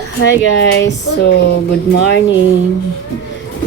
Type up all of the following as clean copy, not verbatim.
Hi guys, so good morning.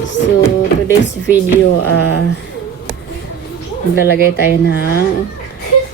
So today's video, maglalagay tayo ng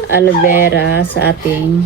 aloe vera sa ating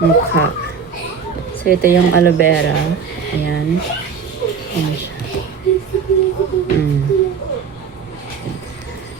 mukha. So ito yung aloe vera. Ayan. Ayan siya.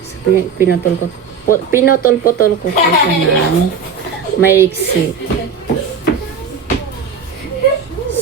So pinutol-putol ko siya ng maiksi.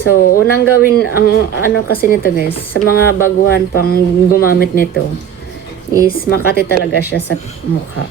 So, unang gawin, ang ano kasi nito guys, sa mga baguhan pang gumamit nito, is makati talaga siya sa mukha.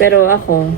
Pero ako,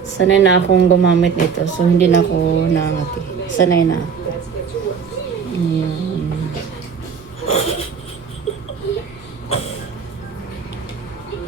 sanay na akong gumamit nito, so hindi na ako nangati. Sanay na ako.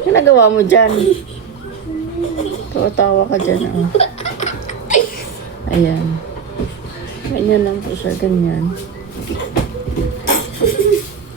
Ano nagawa mo dyan? Tawa ka dyan, oh. Ayan. Ganyan lang po siya. Ganyan.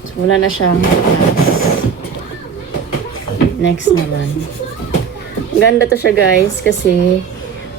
So, wala na siyang next naman. Ganda to siya guys kasi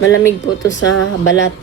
malamig po to sa balat.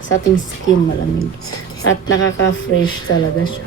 Sa ating skin malamig. At nakaka-fresh talaga siya.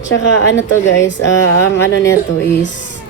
Tsaka ano to guys, ang ano nito is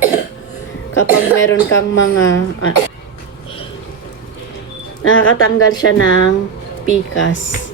kapag meron kang mga nakakatanggal siya ng pikas.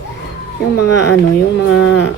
Yung mga ano, yung mga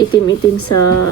itim-itim sa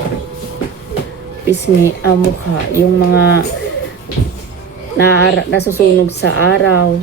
pisngi, mukha. Yung mga nasusunog sa araw.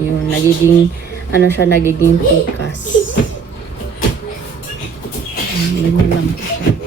Yun, nagiging, ano siya, nagiging pikas. Ganyan lang siya.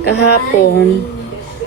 Kahapon,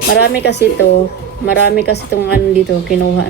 marami kasi itong ano dito, kinuha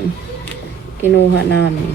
namin.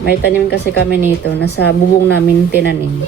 May tanim kasi kami nito, nasa bubong namin tinanim.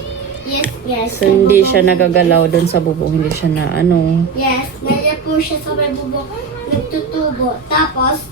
Yes. So, hindi siya nagagalaw doon sa bubong, hindi siya na ano. Yes, nandiyan po siya sa may bubong, nagtutubo. Tapos,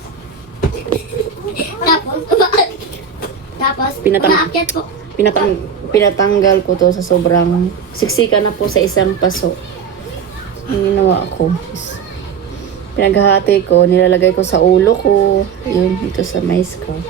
umaakyat po. Pinatanggal ko to sa sobrang siksika na po sa isang paso. Ang ginawa ko is, pinaghahati ko, nilalagay ko sa ulo ko, yun, dito sa may scalp.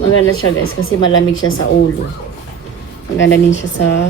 Maganda siya guys, kasi malamig siya sa ulo. Maganda din siya sa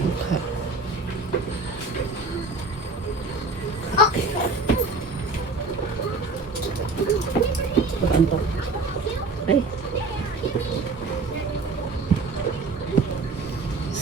mukha. Pag-antok. Ay.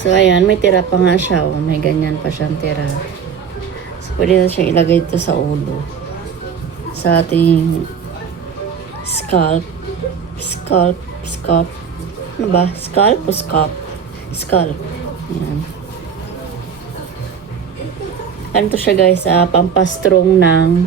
So, ayan, may tira pa nga siya. Oh. May ganyan pa siyang tira. So, pwede na siyang ilagay dito sa ulo. Sa ating scalp. Ano ba? Scalp o scalp? Scalp. Ayan. Ano to siya guys? Pampastrong ng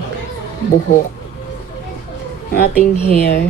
buhok. Ang ating hair.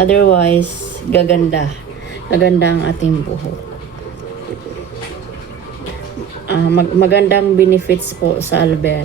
Otherwise, gaganda. Gaganda ang ating buhok. Magandang benefits po sa aloe vera.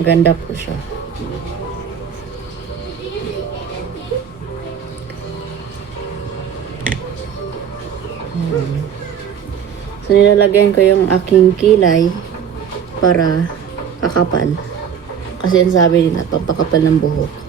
Maganda po siya. So, nilalagyan ko yung aking kilay para kakapal. Kasi ang sabi nila, pampakapal ng buhok.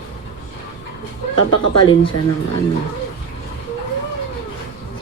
Papakapalin siya ng ano.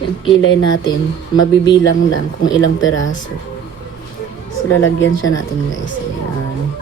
Yung kilay natin, mabibilang lang kung ilang peraso. So, lalagyan siya natin guys. Ayan.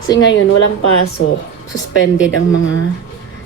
Kasi ngayon, walang pasok. Suspended ang mga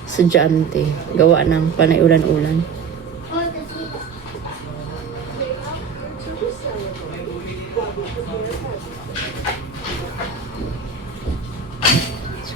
estudyante. Gawa ng panay ulan-ulan.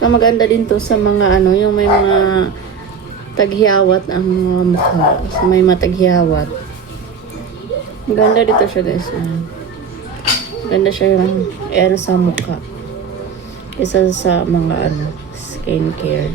So, maganda din to sa mga ano, yung may mga taghiyawat ang mga mukha. So, may mataghiyawat. Maganda dito siya guys. Maganda siya yung sa mukha. Isa sa mga ano, skincare.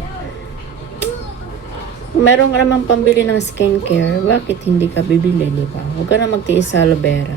Kung meron ka namang pambili ng skincare, bakit hindi ka bibili, di ba? Huwag ka na magtiis sa aloe vera.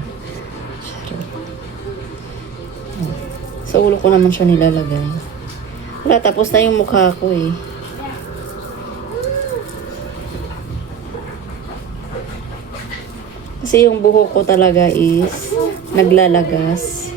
Okay. Sa ulo ko naman siya nilalagay. Wala, tapos na yung mukha ko eh. Kasi yung buhok ko talaga is naglalagas.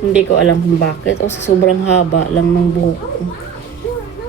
Hindi ko alam kung bakit. O sa sobrang haba lang ng buhok ko.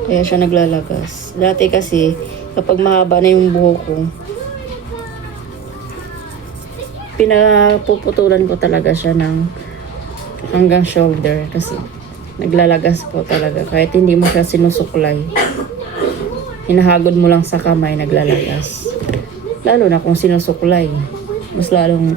Kaya siya naglalagas. Dati kasi, kapag mahaba na yung buhok ko, pinapuputulan ko talaga siya ng hanggang shoulder. Kasi naglalagas po talaga. Kahit hindi mo siya sinusuklay. Hinahagod mo lang sa kamay, naglalagas. Lalo na kung sinusuklay. Mas lalong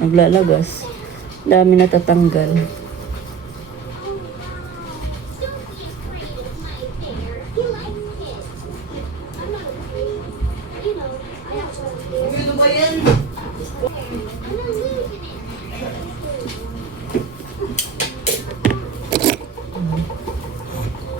naglalagas. Dami natatanggal.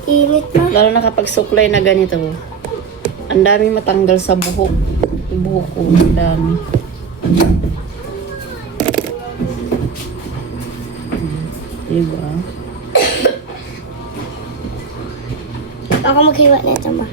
Init na. Lalo na kapag suklay na ganito. Ang dami matanggal sa buhok. Yung buhok ko, ang dami. Diba? Ako maghiwa na ito, ma.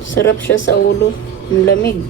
Sarap siya sa ulo. Ang lamig.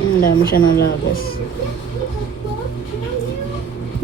Ang dami siya ng lagas.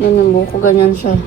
Yan yung buhok ko, ganyan siya.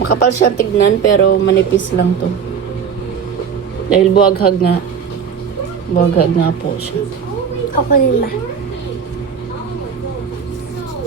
Makapal siya tignan pero manipis lang to. Dahil buwaghag nga. Buwaghag nga po siya. Ako din, ma.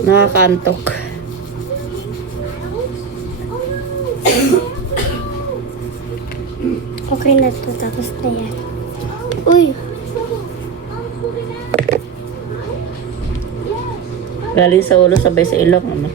Nakakantok. Okay na to, tapos na yan. Uy! Galing sa ulo, sabay sa ilong. Ano?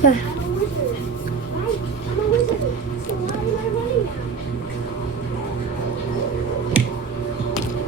Ma.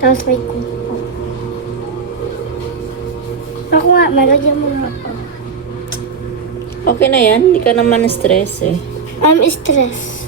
Tapos may kuko. Ako nga, malagyan mo nga ako. Okay na yan. Hindi ka naman stress eh. I'm stressed.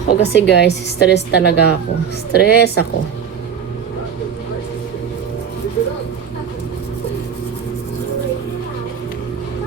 Ako kasi guys, stress talaga ako. Stress ako.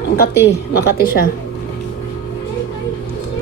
Ang makati siya.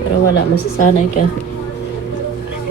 Pero wala, masasanay ka.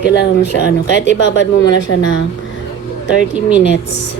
Kailangan mo siya kahit ibabad mo muna siya ng 30 minutes.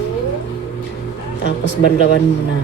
Tapos banlawan mo na.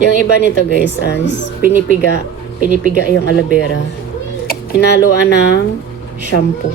Yung iba nito guys, is pinipiga yung aloe vera. Hinaluan ng shampoo.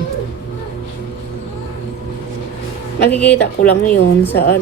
Makikita ko lang yun sa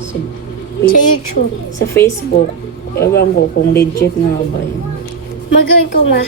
sa, Sa YouTube. sa Facebook. Ewan ko kung legit nga ba yun. Magawin ko, ma.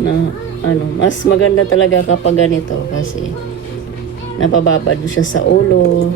Na mas maganda talaga kapag ganito kasi napababad mo siya sa ulo.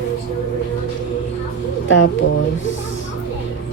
Tapos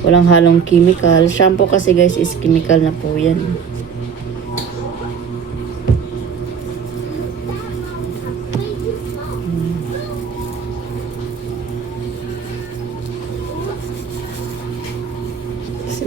walang halong chemical. Shampoo kasi guys is chemical na po yan.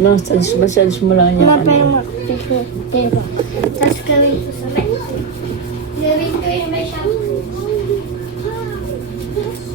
Massage mo lang yung Ma, pero ma-picture. Diba? Tapos gawin ko sa may. Gawin ko yung may shampoo.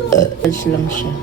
Massage lang siya.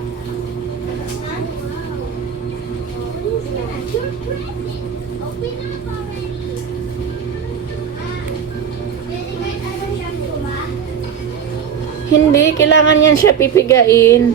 Hindi, kailangan yan siya pipigain.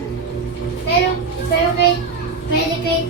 Pero pwede kahit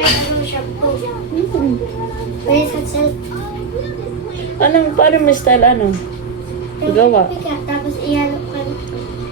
anong shampoo. Pwede sa self. Paano may style gawa? Tapos ihalo ka.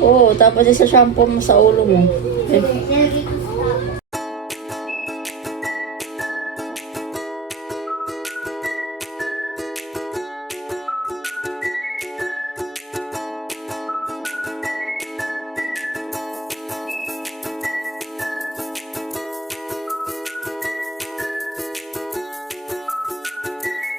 Oo, tapos isa shampoo mo sa ulo mo. Nilagay ko